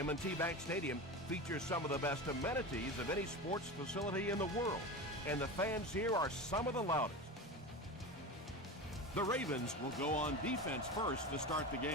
M&T Bank Stadium features some of the best amenities of any sports facility in the world, and the fans here are some of the loudest. The Ravens will go on defense first to start the game.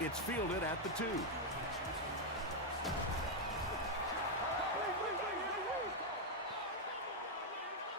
It's fielded at the 2.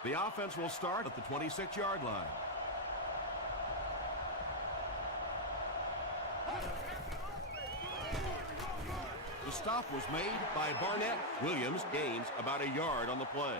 The offense will start at the 26-yard line. The stop was made by Barnett. Williams gains about a yard on the play.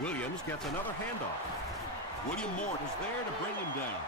Williams gets another handoff. William Moore is there to bring him down.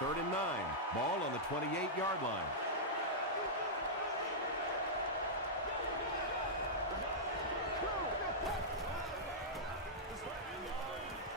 3rd and 9. Ball on the 28-yard line.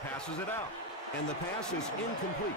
Passes it out, and the pass is incomplete.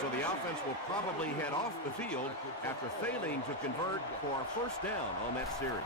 So the offense will probably head off the field after failing to convert for a first down on that series.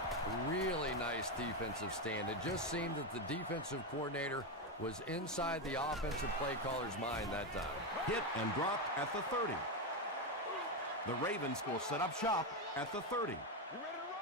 Really nice defensive stand. It just seemed that the defensive coordinator was inside the offensive play caller's mind that time. Hit and dropped at the 30. The Ravens will set up shop at the 30. You ready to roll?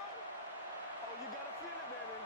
Oh, you gotta feel it, baby.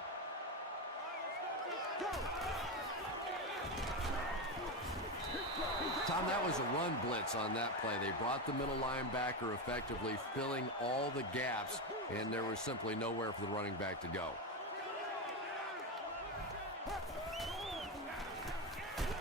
Tom, that was a run blitz on that play. They brought the middle linebacker effectively filling all the gaps, and there was simply nowhere for the running back to go.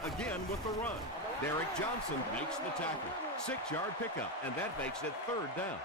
Again with the run. Derek Johnson makes the tackle. 6-yard pickup, and that makes it 3rd down.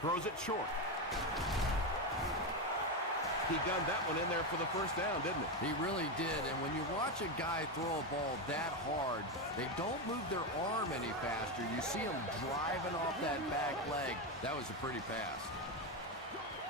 Throws it short. He gunned that one in there for the first down, didn't he? He really did, and when you watch a guy throw a ball that hard, they don't move their arm any faster. You see him driving off that back leg. That was a pretty pass.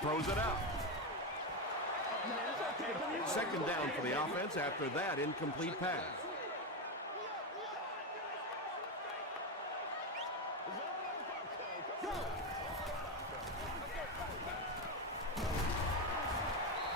Throws it out. 2nd down for the offense after that incomplete pass.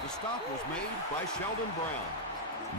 The stop was made by Sheldon Brown.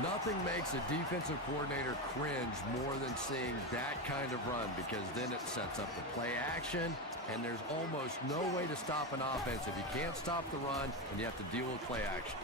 Nothing makes a defensive coordinator cringe more than seeing that kind of run, because then it sets up the play action, and there's almost no way to stop an offense if you can't stop the run and you have to deal with play action.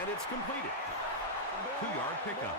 And it's completed. 2-yard pickup.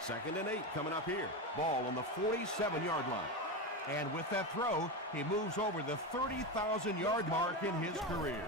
2nd and 8 coming up here. Ball on the 47-yard line. And with that throw, he moves over the 30,000-yard mark in his career.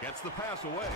Gets the pass away.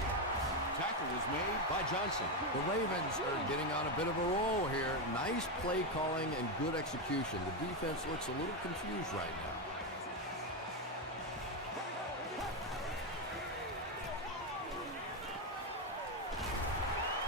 Tackle was made by Johnson. The Ravens are getting on a bit of a roll here. Nice play calling and good execution. The defense looks a little confused right now.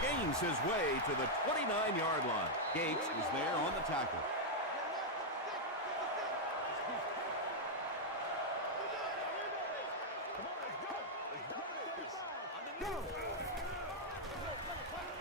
Gains his way to the 29-yard line. Gates is there on the tackle.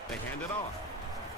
They hand it off.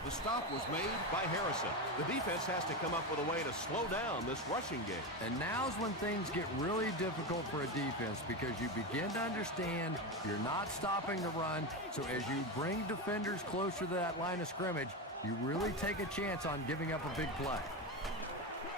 The stop was made by Harrison. The defense has to come up with a way to slow down this rushing game. And now's when things get really difficult for a defense, because you begin to understand you're not stopping the run. So as you bring defenders closer to that line of scrimmage, you really take a chance on giving up a big play.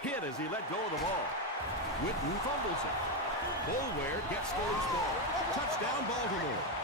Hit as he let go of the ball. Witten fumbles it. Boulware gets the loose ball. Touchdown, Baltimore.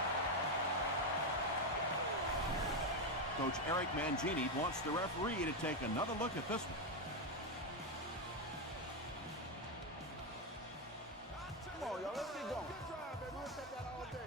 Coach Eric Mangini wants the referee to take another look at this one. Come on, y'all, let's get going. Good drive, baby. We'll take that all day.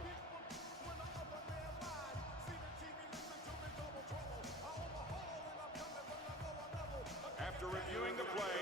After reviewing the play,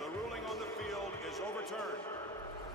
the ruling on the field is overturned.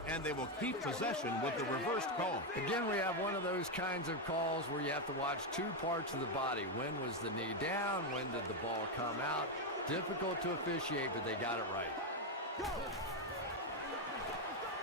And they will keep possession with the reversed call. Again, we have one of those kinds of calls where you have to watch two parts of the body. When was the knee down? When did the ball come out? Difficult to officiate, but they got it right.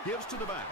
Gives to the back.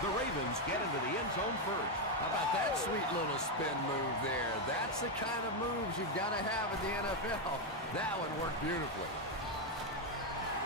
The Ravens get into the end zone first. How about that sweet little spin move there? That's the kind of moves you got to have in the NFL. That one worked beautifully.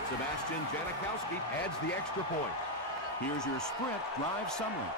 Sebastian Janikowski adds the extra point. Here's your Sprint drive summary.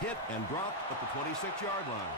Hit and dropped at the 26-yard line.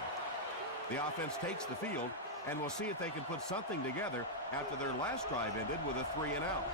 The offense takes the field, and we'll see if they can put something together after their last drive ended with a 3-and-out.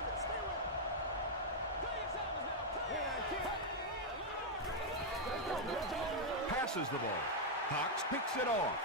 Passes the ball. Cox picks it off.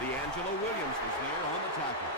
D'Angelo Williams was there on the tackle.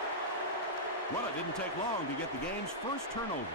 Well, it didn't take long to get the game's first turnover.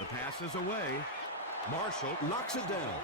The pass is away. Marshall knocks it down.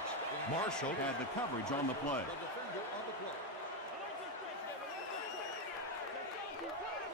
Marshall Had the coverage on the play.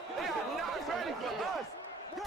They are not ready for us. Go.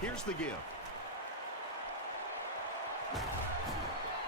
Here's the give.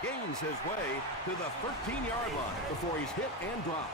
Gains his way to the 13-yard line before he's hit and dropped.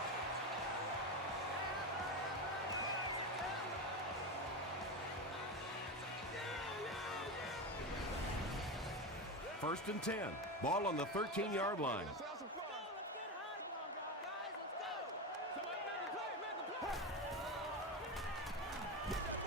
First and 10. Ball on the 13-yard line.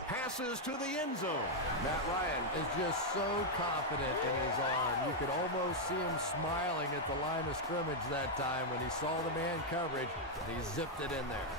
Passes to the end zone. Matt Ryan is just so confident in his arm. You could almost see him smiling at the line of scrimmage that time when he saw the man coverage. He zipped it in there.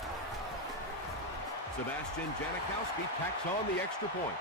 Sebastian Janikowski tacks on the extra point.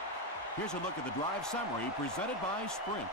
Here's a look at the drive summary presented by Sprint.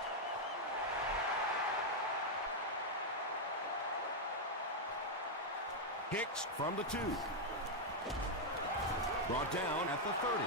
Hicks from the 2. Brought down at the 30.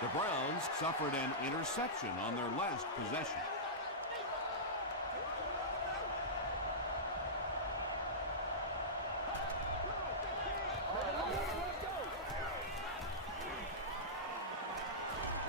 The Browns Suffered an interception on their last possession.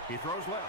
He throws left.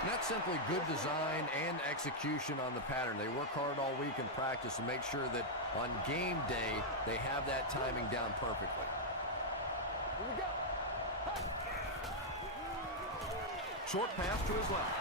And that's simply good design and execution on the pattern. They work hard all week in practice to make sure that on game day they have that timing down perfectly. Here we go. Short pass to his left.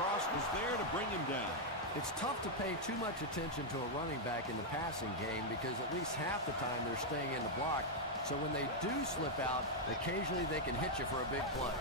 Cross was there to bring him down. It's tough to pay too much attention to a running back in the passing game because at least half the time they're staying in the block. So when they do slip out, occasionally they can hit you for a big play.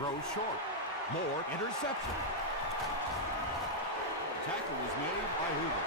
Throws short. More interception. Tackle was made by Hoover.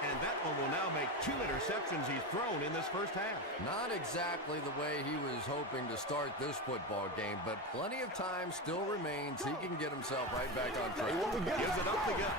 And that one will now make 2 interceptions he's thrown in this first half. Not exactly the way he was hoping to start this football game, but plenty of time still remains. He can get himself right back on track. Gives it up the gut.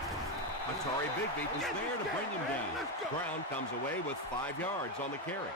Atari Bigby was there to bring him down. Brown comes away with 5 yards on the carry.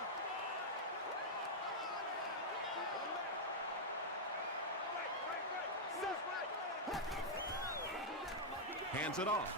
Hands it off.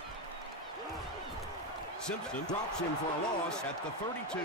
Simpson drops him for a loss at the 32.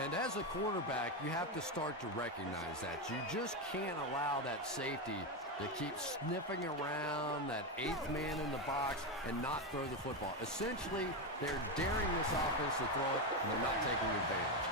And as a quarterback, you have to start to recognize that. You just can't allow that safety to keep sniffing around that 8th man in the box and not throw the football. Essentially, they're daring this offense to throw it, and they're not taking advantage.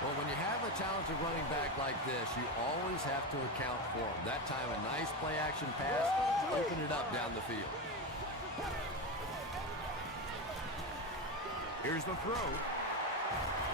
Well, when you have a talented running back like this, you always have to account for him. That time, a nice play-action pass opened it up down the field. Here's the throw.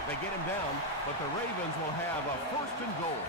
They get him down, but the Ravens will have a first and goal.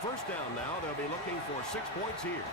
First down now. They'll be looking for 6 points here.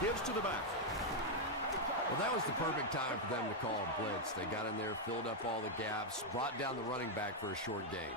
Gives to the back. Well, that was the perfect time for them to call a blitz. They got in there, filled up all the gaps, brought down the running back for a short gain.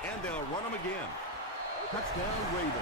And they'll run him again. Touchdown, Ravens.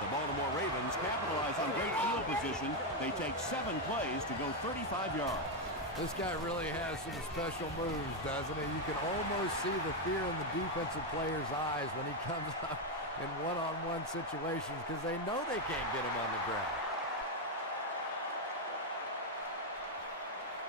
The Baltimore Ravens capitalize on great field position. They take 7 plays to go 35 yards. This guy really has some special moves, doesn't he? You can almost see the fear in the defensive player's eyes when he comes up in one-on-one situations because they know they can't get him on the ground.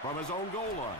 From his own goal line.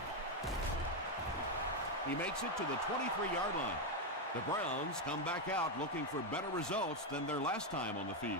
He makes it to the 23-yard line. The Browns come back out looking for better results than their last time on the field.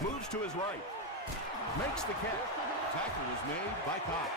Moves to his right. Makes the catch. Tackle is made by Cox.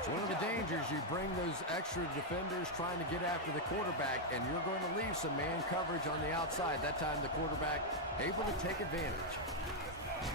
It's one of the dangers. You bring those extra defenders trying to get after the quarterback, and you're going to leave some man coverage on the outside. That time the quarterback able to take advantage.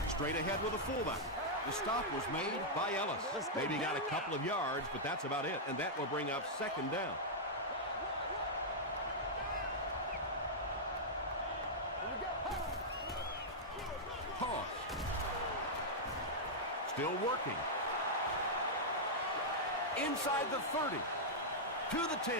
Straight ahead with a fullback. The stop was made by Ellis. Maybe got a couple of yards, but that's about it, and that will bring up second down. Toss. Still working. Inside the 30. To the 10.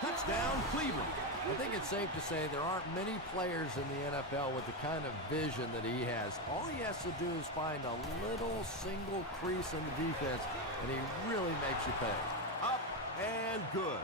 Touchdown, Cleveland. I think it's safe to say there aren't many players in the NFL with the kind of vision that he has. All he has to do is find a little single crease in the defense, and he really makes you pay. Up and good.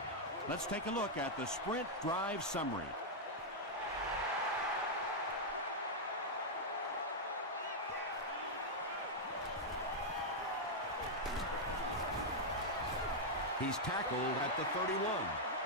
Let's take a look at the sprint drive summary. He's tackled at the 31.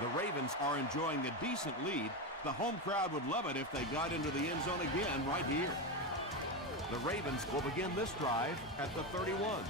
The Ravens are enjoying a decent lead. The home crowd would love it if they got into the end zone again right here. The Ravens will begin this drive at the 31.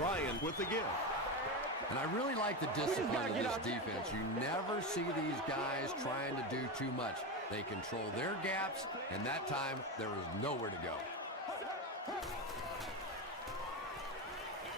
Ryan with the give. And I really like the discipline of this defense. You never see these guys trying to do too much. They control their gaps, and that time there was nowhere to go.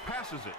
Passes it.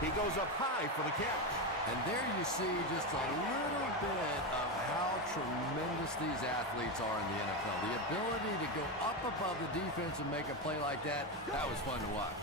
He goes up high for the catch. And there you see just a little bit of how tremendous these athletes are in the NFL. The ability to go up above the defense and make a play like that, that was fun to watch.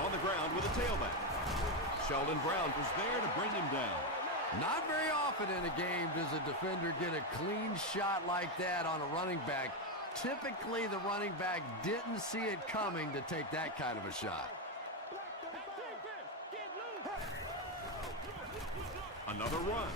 On the ground with a tailback. Sheldon Brown was there to bring him down. Not very often in a game does a defender get a clean shot like that on a running back. Typically, the running back didn't see it coming to take that kind of a shot. Another run.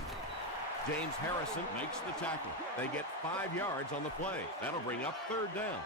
James Harrison makes the tackle. They get 5 yards on the play. That'll bring up third down.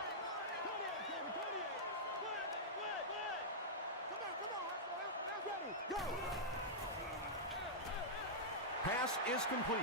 Pass is complete.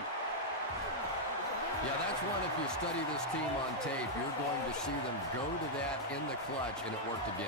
Yeah, that's one, if you study this team on tape, you're going to see them go to that in the clutch, and it worked again.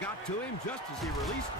Got to him just as he released it.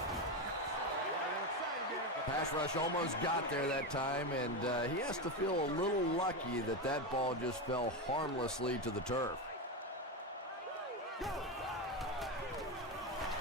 Pass rush almost got there that time, and he has to feel a little lucky that that ball just fell harmlessly to the turf.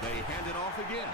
They hand it off again.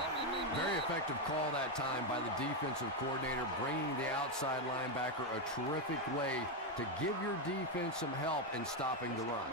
Very effective call that time by the defensive coordinator, bringing the outside linebacker a terrific way to give your defense some help in stopping the run.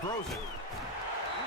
Throws it.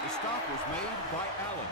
The stop was made by Allen.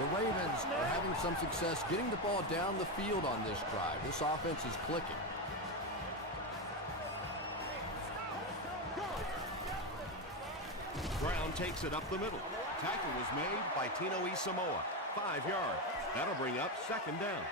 The Ravens are having some success getting the ball down the field on this drive. This offense is clicking. Brown takes it up the middle. Tackle was made by Tino Isamoa. 5 yards. That'll bring up second down.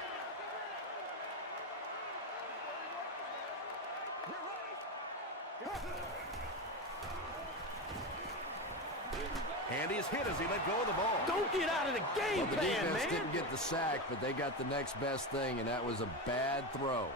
And he's hit as he let go of the ball. Don't get out of the game The plan, defense man. didn't get the sack, but they got the next best thing, and that was a bad throw.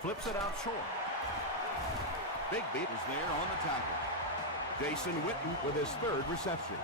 Flips it out short. Big beat is there on the tackle. Jason Witten with his third reception.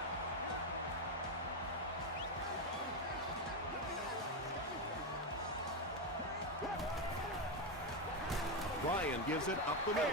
Ryan gives it up the middle.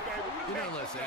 You know, listen,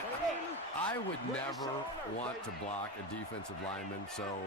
I would never want to block a defensive lineman, so,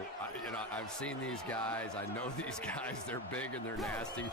I've seen these guys. I know these guys. They're big and they're nasty.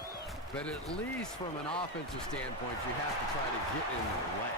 But at least from an offensive standpoint, you have to try to get in their way.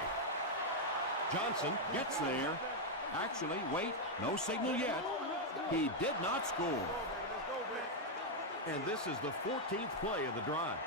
Johnson gets there. Actually, wait, no signal yet. He did not score. And this is the 14th play of the drive.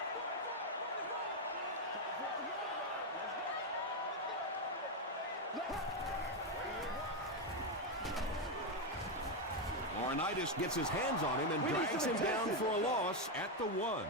Laurinaitis gets his hands on him and drags him down for a loss at the 1.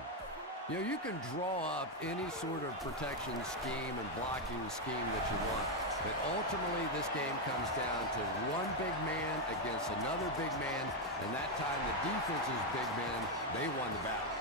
You can draw up any sort of protection scheme and blocking scheme that you want. But ultimately, this game comes down to one big man against another big man. And that time, the defense's big men, they won the battle.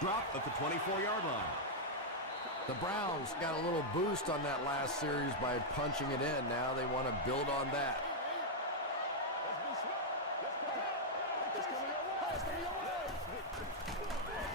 Drop at the 24-yard line. The Browns got a little boost on that last series by punching it in. Now they want to build on that.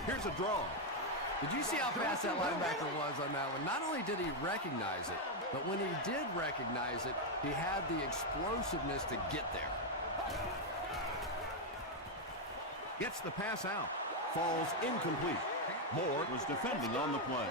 Here's a draw. Did you see how fast that linebacker was on that one? Not only did he recognize it, but when he did recognize it, he had the explosiveness to get there. Gets the pass out. Falls incomplete. Moore was defending on the play.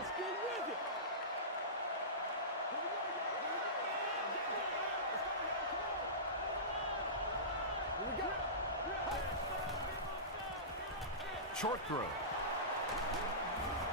Short throw.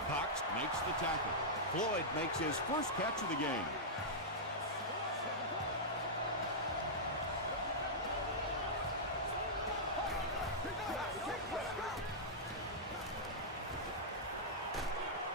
Cox makes the tackle. Floyd makes his first catch of the game.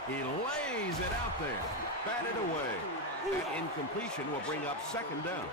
He lays it out there. Batted away. That incompletion will bring up second down.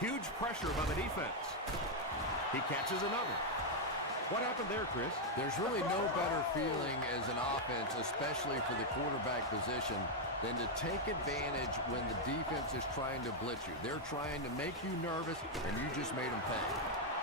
Huge pressure by the defense. He catches another. What happened there, Chris? There's really no better feeling as an offense, especially for the quarterback position, than to take advantage when the defense is trying to blitz you. They're trying to make you nervous, and you just made them pay.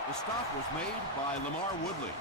The stop was made by Lamar Woodley.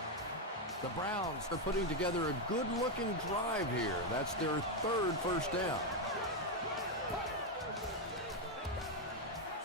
The Browns are putting together a good-looking drive here. That's their third first down.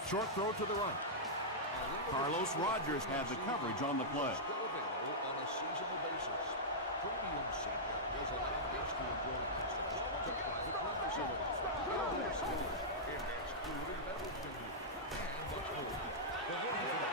Short throw to the right. Carlos Rogers had the coverage on the play.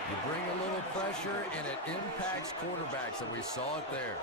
You bring a little pressure, and it impacts quarterbacks, and we saw it there.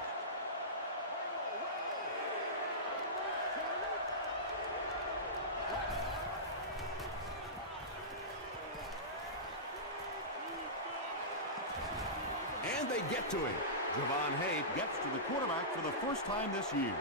And they get to him. Javon Hay gets to the quarterback for the first time this year.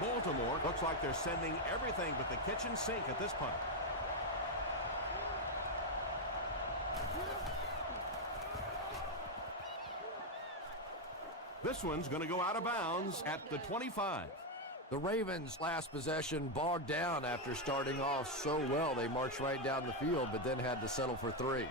Baltimore looks like they're sending everything but the kitchen sink at this point. This one's going to go out of bounds at the 25. The Ravens' last possession bogged down after starting off so well. They marched right down the field, but then had to settle for 3.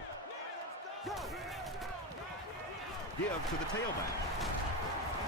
Give to the tailback.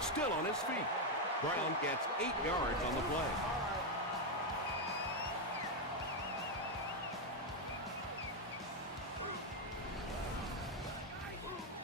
Still on his feet. Brown gets 8 yards on the play.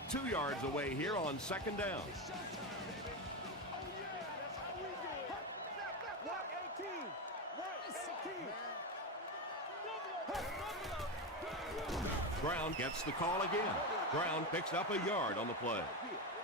Two yards away here on second down. Brown gets the call again. Brown picks up a yard on the play.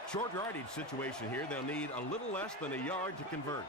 Short yardage situation here. They'll need a little less than a yard to convert.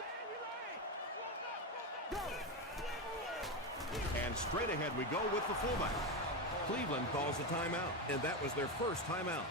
And straight ahead we go with the fullback. Cleveland calls a timeout, and that was their first timeout.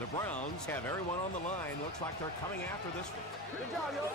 The Browns have everyone on the line. Looks like they're coming after this one. Good job, yo.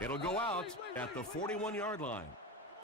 It'll go out at the 41-yard line.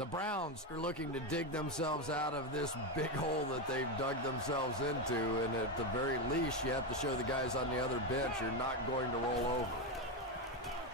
The Browns are looking to dig themselves out of this big hole that they've dug themselves into, and at the very least, you have to show the guys on the other bench you're not going to roll over.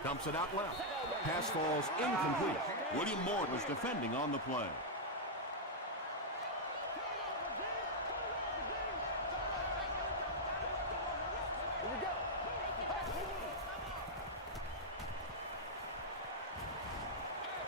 Dumps it out left. Pass falls incomplete. William Moore was defending on the play.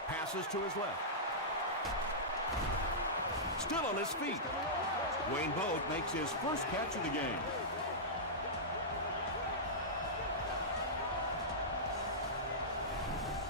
Passes to his left. Still on his feet. Wayne Boat makes his first catch of the game.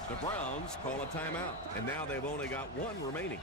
The Browns call a timeout, and now they've only got one remaining.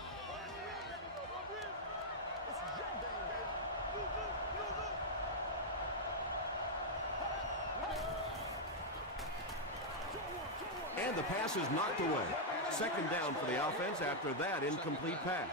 And the pass is knocked away. Second down for the offense after that incomplete pass.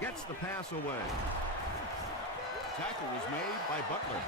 Gets the pass away. Tackle was made by Butler.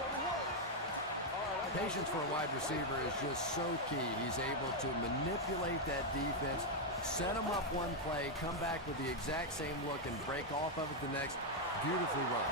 Patience for a wide receiver is just so key. He's able to manipulate that defense, set them up one play, come back with the exact same look, and break off of it the next. Beautifully run.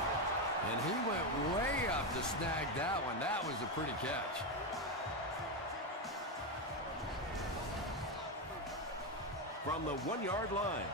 And he went way up to snag that one. That was a pretty catch. From the 1-yard line.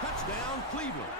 Touchdown, Cleveland.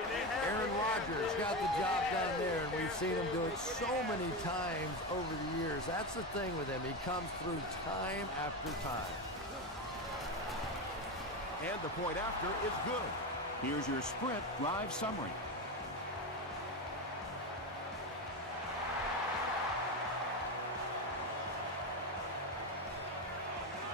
Aaron Rodgers got the job done there, and we've seen him do it so many times over the years. That's the thing with him. He comes through time after time. And the point after is good. Here's your sprint drive summary.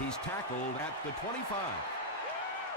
He's tackled at the 25.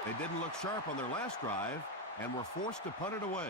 They didn't look sharp on their last drive and were forced to punt it away.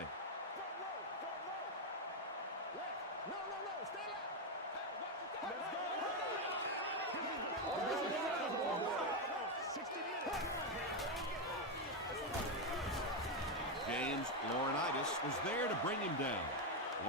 James Laurinaitis was there to bring him down.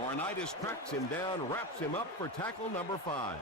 Laurinaitis tracks him down, wraps him up for tackle number 5.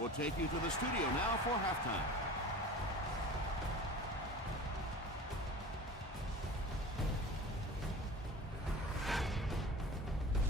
We'll take you to the studio now for halftime.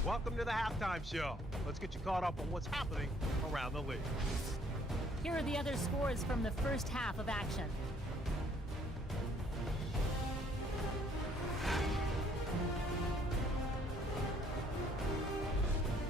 Welcome to the halftime show. Let's get you caught up on what's happening around the league. Here are the other scores from the first half of action.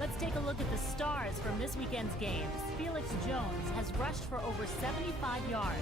Let's take a look at the stars from this weekend's games. Felix Jones has rushed for over 75 yards.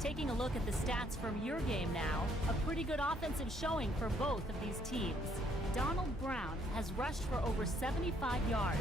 Taking a look at the stats from your game now, a pretty good offensive showing for both of these teams. Donald Brown has rushed for over 75 yards.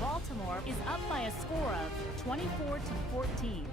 Baltimore is up by a score of 24-14.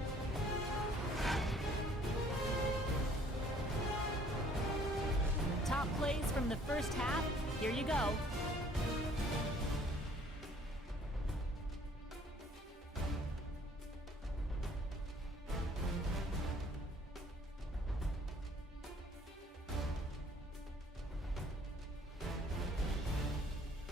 Top plays from the first half, here you go.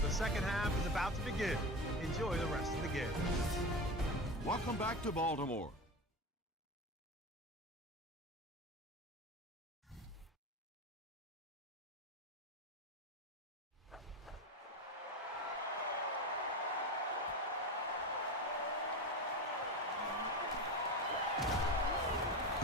The second half is about to begin. Enjoy the rest of the game. Welcome back to Baltimore.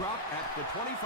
drop at the 25.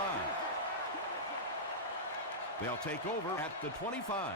They'll take over at the 25.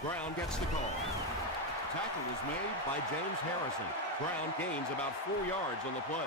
Brown gets the call. Tackle is made by James Harrison. Brown gains about 4 yards on the play.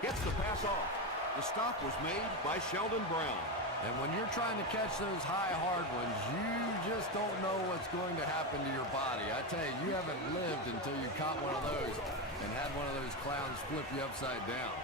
Gets the pass off. The stop was made by Sheldon Brown. And when you're trying to catch those high, hard ones, you just don't know what's going to happen to your body. I tell you, you haven't lived until you caught one of those and had one of those clowns flip you upside down.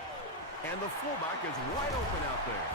And the fullback is wide open out there.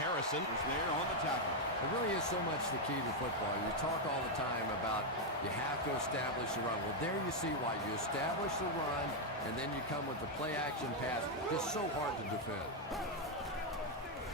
Harrison is there on the tackle. It really is so much the key to football. You talk all the time about you have to establish the run. Well, there you see why. You establish the run, and then you come with the play-action pass. It's so hard to defend.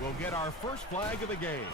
We'll get our first flag of the game.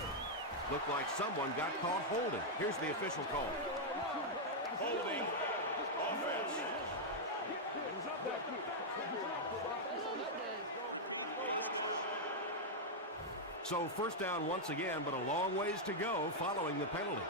Looked like someone got caught holding. Here's the official call. Holding. Offense. So first down once again, but a long ways to go following the penalty.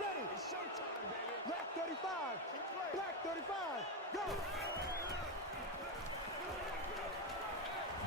Ready. It's showtime, baby. Black 35. Black 35. Go.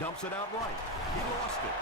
Dumps it out right. He lost it.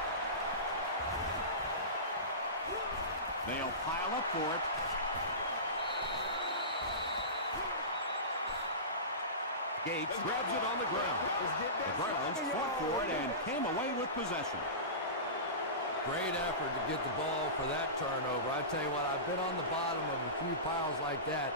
They'll pile up for it. Gates grabs it on the ground. The Browns fought for it and came away with possession. Great effort to get the ball for that turnover. I tell you what, I've been on the bottom of a few piles like that,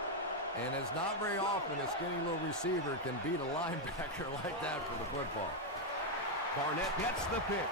and it's not very often a skinny little receiver can beat a linebacker like that for the football. Barnett gets the pick.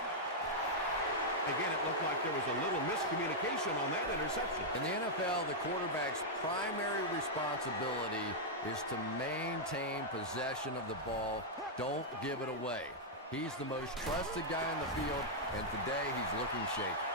Again, it looked like there was a little miscommunication on that interception. In the NFL, the quarterback's primary responsibility is to maintain possession of the ball. Don't give it away. He's the most trusted guy on the field, and today he's looking shaky.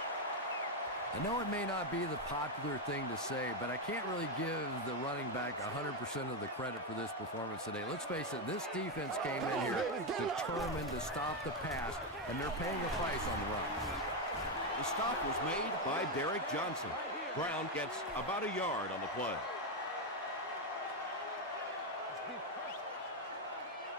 I know it may not be the popular thing to say, but I can't really give the running back 100% of the credit for this performance today. Let's face it, this defense came in here determined to stop the pass, and they're paying a price on the run. The stop was made by Derek Johnson. Brown gets about a yard on the play.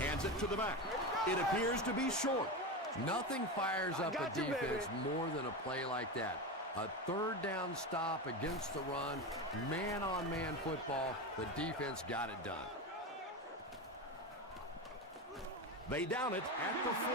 Hands it to the back. It appears to be short. Nothing fires up a defense more than a play like that. A third down stop against the run, man-on-man football. The defense got it done. They down it at the 4.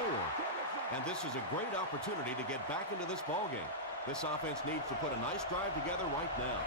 And this is a great opportunity to get back into this ballgame. This offense needs to put a nice drive together right now.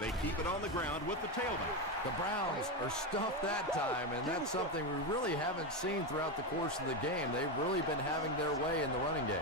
They keep it on the ground with the tailback. The Browns are stuffed that time, and that's something we really haven't seen throughout the course of the game. They've really been having their way in the running game.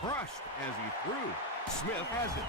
Brushed as he threw. Smith has it.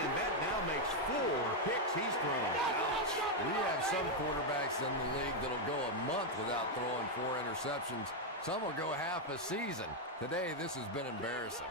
And that now makes 4 picks he's thrown. Ouch. We have some quarterbacks in the league that'll go a month without throwing 4 interceptions. Some will go half a season. Today, this has been embarrassing.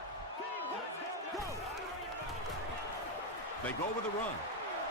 They go with the run.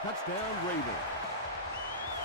Touchdown, Ravens.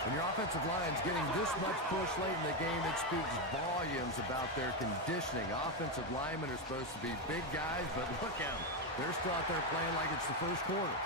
When your offensive line's getting this much push late in the game, it speaks volumes about their conditioning. Offensive linemen are supposed to be big guys, but look at them. They're still out there playing like it's the first quarter.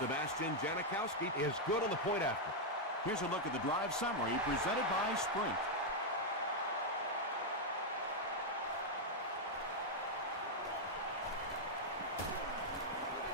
Sebastian Janikowski is good on the point after. Here's a look at the drive summary presented by Sprint.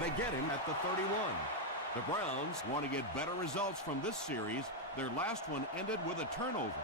They get him at the 31. The Browns want to get better results from this series. Their last one ended with a turnover.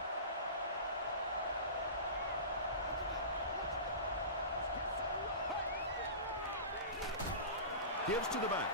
Gives to the back.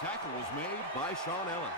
Tackle was made by Sean Allen.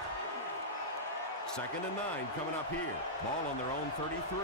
2nd and 9 coming up here. Ball on their own 33.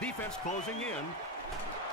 Defense closing in,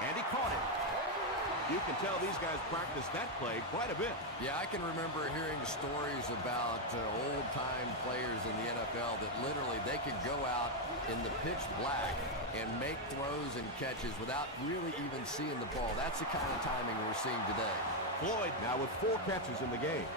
and he caught it. You can tell these guys practice that play quite a bit. Yeah, I can remember hearing stories about old-time players in the NFL that literally they could go out in the pitch black and make throws and catches without really even seeing the ball. That's the kind of timing we're seeing today. Floyd now with 4 catches in the game.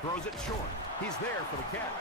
Throws it short. He's there for the catch.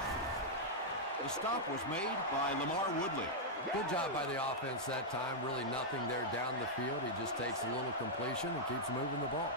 The stop was made by Lamar Woodley. Good job by the offense that time. Really nothing there down the field. He just takes a little completion and keeps moving the ball.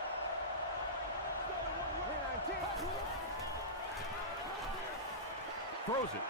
Throws it.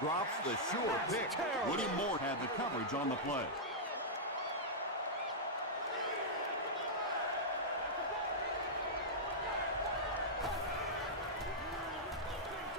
Drops the sure pick. William Moore had the coverage on the play.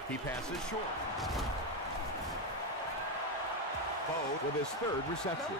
He passes short. Bo with his 3rd reception.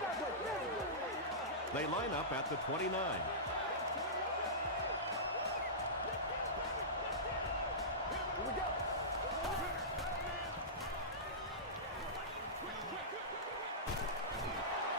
They line up at the 29.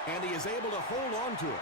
And he is able to hold on to it.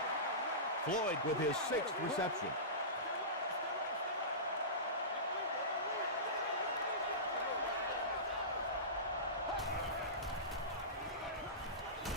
Floyd with his 6th reception.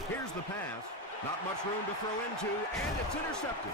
Here's the pass. Not much room to throw into, and it's intercepted.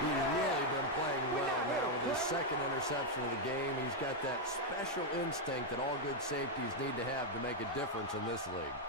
He's really been playing well now with his 2nd interception of the game. He's got that special instinct that all good safeties need to have to make a difference in this league.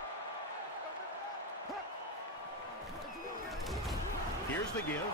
Here's the give.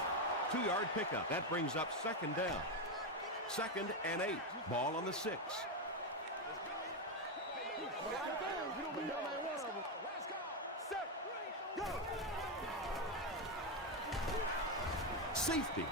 2-yard pickup. That brings up 2nd down. 2nd and 8. Ball on the 6. Safety.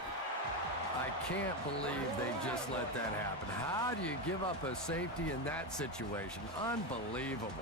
I can't believe they just let that happen. How do you give up a safety in that situation? Unbelievable.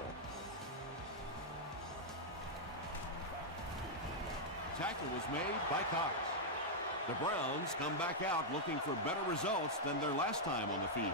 Tackle was made by Cox. The Browns come back out looking for better results than their last time on the field.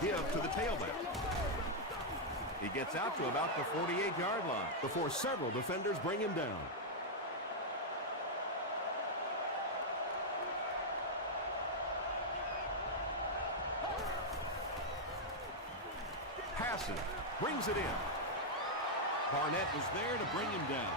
Give to the tailback. He gets out to about the 48-yard line before several defenders bring him down. Passes. Brings it in. Barnett was there to bring him down.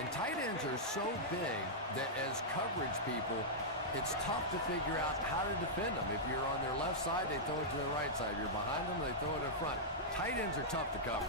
And tight ends are so big that as coverage people, it's tough to figure out how to defend them. If you're on their left side, they throw it to the right side. If you're behind them, they throw it in front. Tight ends are tough to cover.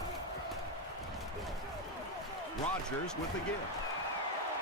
Rodgers with the give.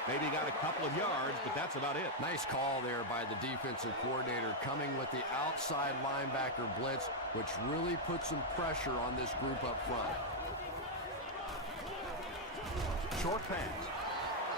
Maybe got a couple of yards, but that's about it. Nice call there by the defensive coordinator coming with the outside linebacker blitz, which really puts some pressure on this group up front. Short pass.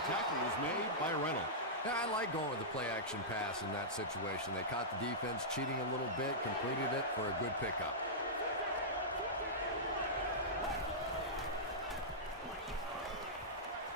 Tackle was made by Reynolds. Yeah, I like going with the play-action pass in that situation. They caught the defense cheating a little bit, completed it for a good pickup.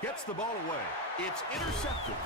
Gets the ball away. It's intercepted.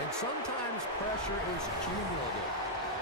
And sometimes pressure is cumulative.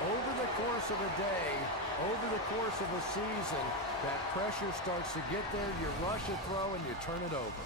Over the course of a day, over the course of a season, that pressure starts to get there, you rush a throw, and you turn it over.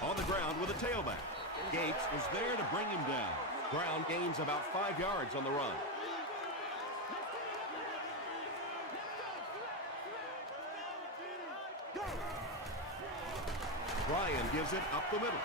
On the ground with a tailback. Gates was there to bring him down. Brown gains about 5 yards on the run. Ryan gives it up the middle.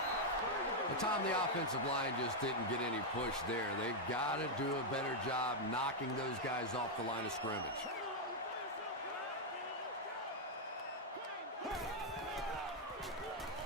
Tom, the offensive line just didn't get any push there. They've got to do a better job knocking those guys off the line of scrimmage.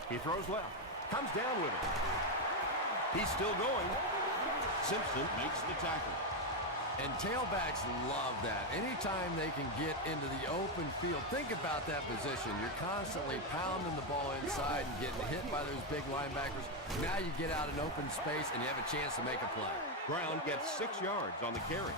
He throws left. Comes down with it. He's still going. Simpson makes the tackle. And tailbacks love that. Anytime they can get into the open field, think about that position. You're constantly pounding the ball inside and getting hit by those big linebackers. Now you get out in open space and you have a chance to make a play. Brown gets 6 yards on the carry.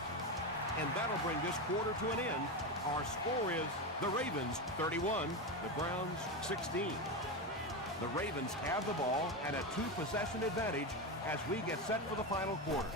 And that'll bring this quarter to an end. our score is the Ravens 31, the Browns 16. The Ravens have the ball and a 2-possession advantage as we get set for the final quarter.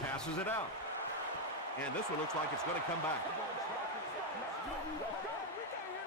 Passes it out. And this one looks like it's going to come back.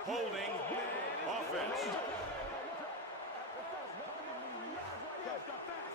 Holding offense.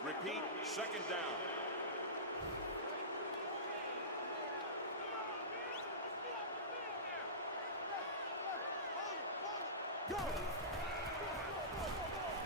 Repeat, second down.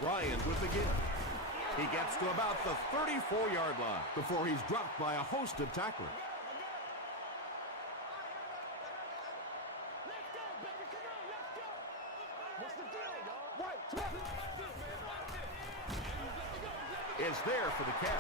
Ryan with the give. He gets to about the 34-yard line before he's dropped by a host of tacklers. Is there for the catch.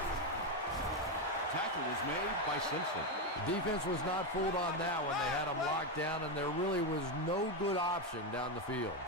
Tackle is made by Simpson. The defense was not fooled on that one. They had him locked down, and there really was no good option down the field.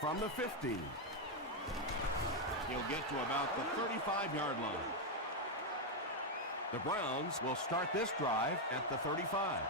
From the 15. He'll get to about the 35-yard line. The Browns will start this drive at the 35.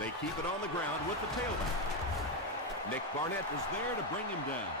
They keep it on the ground with the tailback. Nick Barnett is there to bring him down.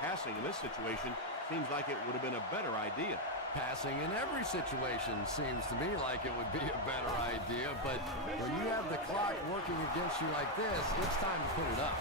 Passing in this situation seems like it would have been a better idea. Passing in every situation seems to me like it would be a better idea, but when you have the clock working against you like this, it's time to put it up.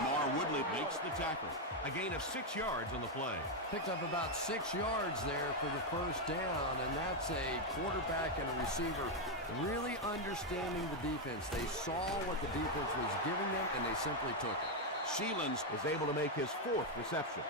Lamar Woodley makes the tackle. A gain of 6 yards on the play. Picked up about 6 yards there for the first down, and that's a quarterback and a receiver really understanding the defense. They saw what the defense was giving them, and they simply took it. Sheelans is able to make his 4th reception.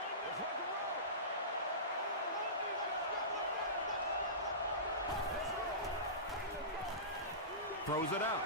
Throws it out.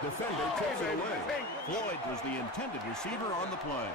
Defender takes it away. Floyd was the intended receiver on the play.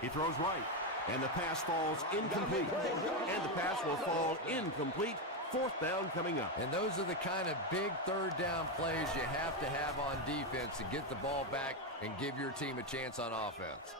He throws right, and the pass falls incomplete. And the pass will fall incomplete. 4th down coming up. And those are the kind of big third down plays you have to have on defense to get the ball back and give your team a chance on offense.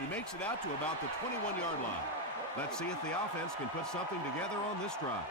He makes it out to about the 21-yard line. Let's see if the offense can put something together on this drive.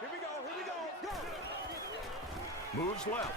Here we go, go! Moves left.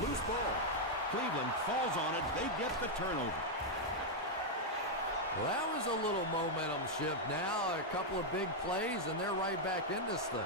Loose ball. Cleveland falls on it. They get the turnover. Well, that was a little momentum shift now. A couple of big plays, and they're right back in this thing.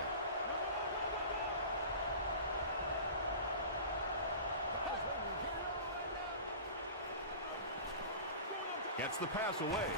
Gets the pass away.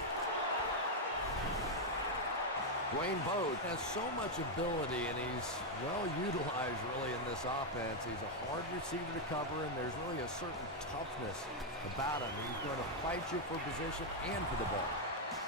Dwayne Bowe has so much ability, and he's well utilized really in this offense. He's a hard receiver to cover, and there's really a certain toughness about him. He's going to fight you for position and for the ball.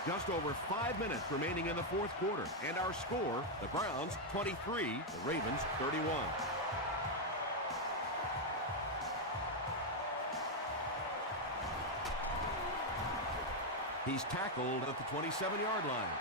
Just over 5 minutes remaining in the 4th quarter. And our score, the Browns 23, the Ravens 31. He's tackled at the 27-yard line.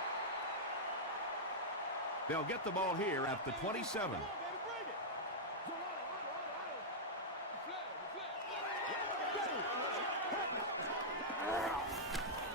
They'll get the ball here at the 27.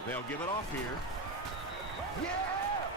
They'll give it off here. Yeah!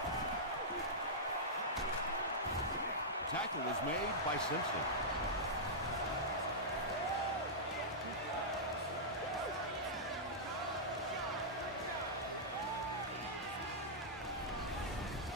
Tackle was made by Simpson.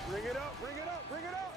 Bring it up, bring it up, bring it up!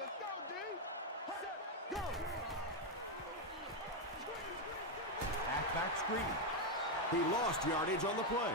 Let's go, D! Go! Halfback screen. He lost yardage on the play.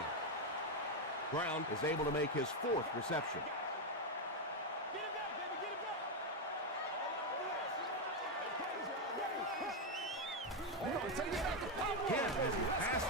Brown is able to make his 4th reception. Get it back, baby, get it back! Kent has the pass.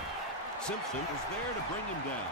Simpson is there to bring him down.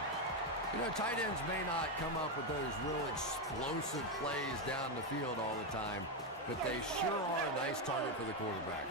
You know, tight ends may not come up with those real explosive plays down the field all the time, but they sure are a nice target for the quarterback.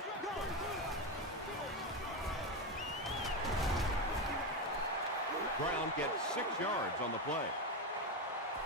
Brown gets 6 yards on the play.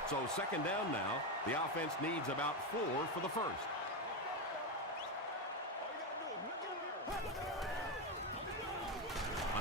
So second down now. The offense needs about 4 for the first.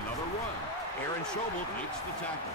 Another run. Aaron Schobel makes the tackle.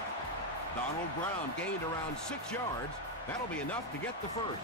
Donald Brown gained around 6 yards. That'll be enough to get the first.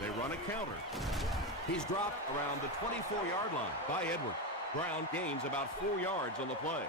They run a counter. He's dropped around the 24-yard line by Edwards. Brown gains about 4 yards on the play.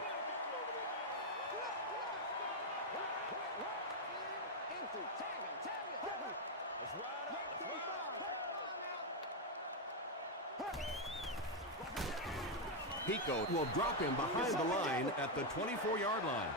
Pico will drop him behind the line at the 24-yard line.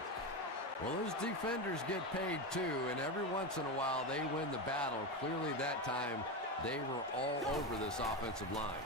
Well, those defenders get paid too, and every once in a while they win the battle. Clearly that time they were all over this offensive line.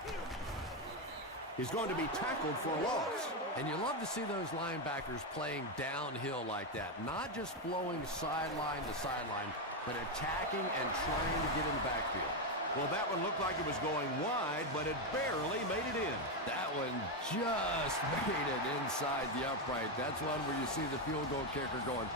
He's going to be tackled for a loss. And you love to see those linebackers playing downhill like that, not just flowing sideline to sideline, but attacking and trying to get in the backfield. Well, that one looked like it was going wide, but it barely made it in. That one just made it inside the upright. That's one where you see the field goal kicker going,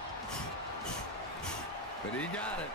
but he got it.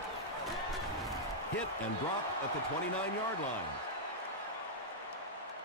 Hit and drop at the 29-yard line.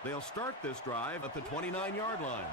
They'll start this drive at the 29-yard line.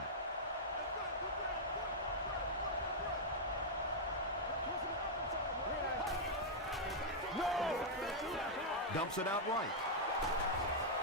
Dumps it out right.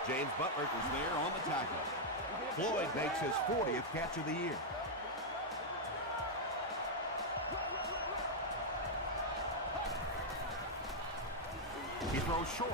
James Butler was there on the tackle. Floyd makes his 40th catch of the year. He throws short.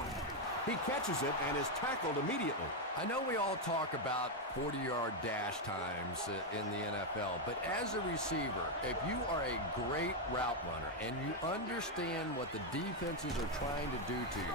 He catches it and is tackled immediately. I know we all talk about 40-yard dash times in the NFL, but as a receiver, if you are a great route runner and you understand what the defenses are trying to do to you,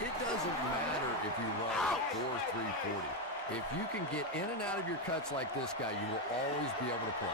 it doesn't matter if you run 4.340. If you can get in and out of your cuts like this guy, you will always be able to play.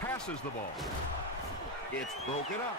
Passes the ball. It's broken up.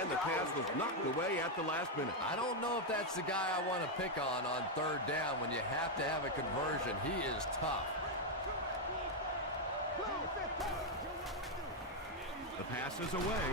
And the pass was knocked away at the last minute. I don't know if that's the guy I want to pick on third down when you have to have a conversion. He is tough. The pass is away.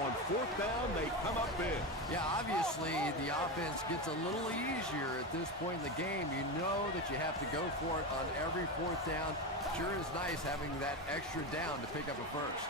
On fourth down, they come up big. Yeah, obviously the offense gets a little easier at this point in the game. You know that you have to go for it on every fourth down. Sure is nice having that extra down to pick up a first.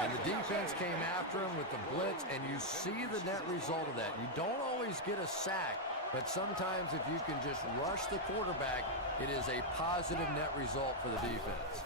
And the defense came after him with the blitz, and you see the net result of that. You don't always get a sack, but sometimes if you can just rush the quarterback, it is a positive net result for the defense.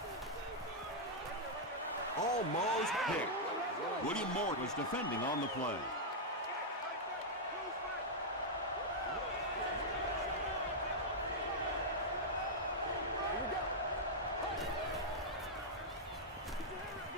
Almost picked. William Moore was defending on the play.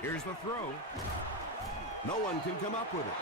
Here's the throw. No one can come up with it.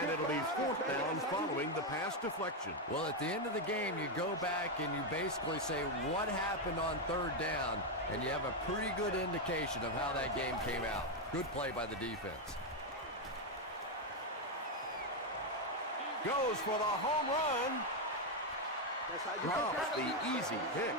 And it'll be fourth down following the pass deflection. Well, at the end of the game, you go back and you basically say what happened on third down, and you have a pretty good indication of how that game came out. Good play by the defense. Goes for the home run. Drops the easy pick.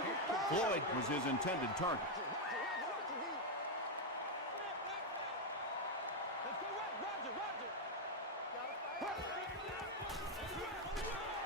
Floyd was his intended target.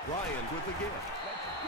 Ryan with the give.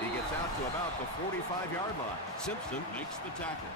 He gets out to about the 45-yard line. Simpson makes the tackle.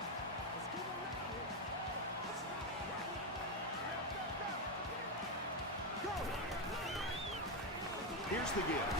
Here's the give.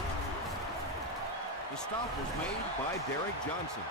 The stop was made by Derek Johnson.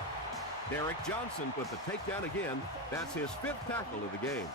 Derek Johnson with the takedown again. That's his 5th tackle of the game.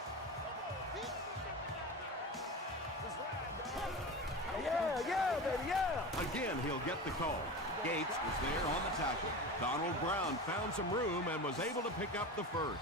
Yeah, baby, yeah. Again, he'll get the call. Gates was there on the tackle. Donald Brown found some room and was able to pick up the first.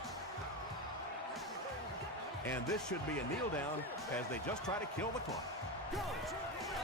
And this should be a kneel down as they just try to kill the clock.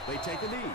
They take a knee.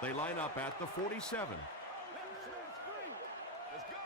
They line up at the 47. Let's go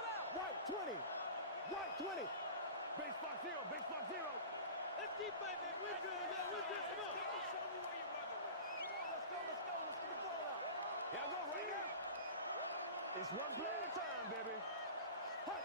now. Right 20. Right 20. Base box zero. Base box zero. Let's keep playing, man. We're good. We're good. Come on. Show me where your mother is. Let's go. Let's go. Let's get the ball out. Yeah, go right now. It's one play at a time, baby. Hey.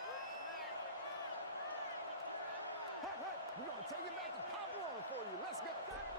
Hey, hey. We're going to take it back to Pop Warner for you. Let's go.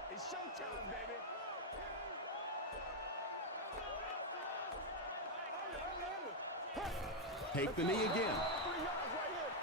It's showtime, baby. Take the knee again. 3 yards right here.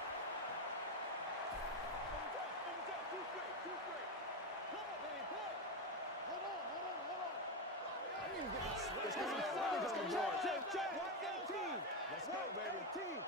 I need to get this. Let's go. Check. 18. Let's go, baby. 18.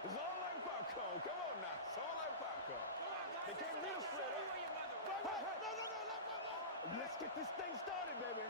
It's all like popcorn. Come on now. It's all like popcorn. They can't beat us straight up. Let's get this thing started, baby.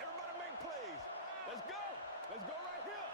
Everybody make plays. Let's go. Let's go right here.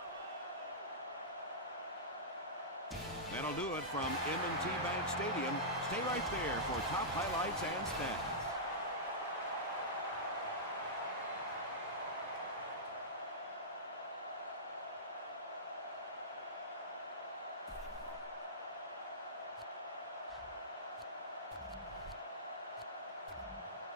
That'll do it from M&T Bank Stadium. Stay right there for top highlights and stats.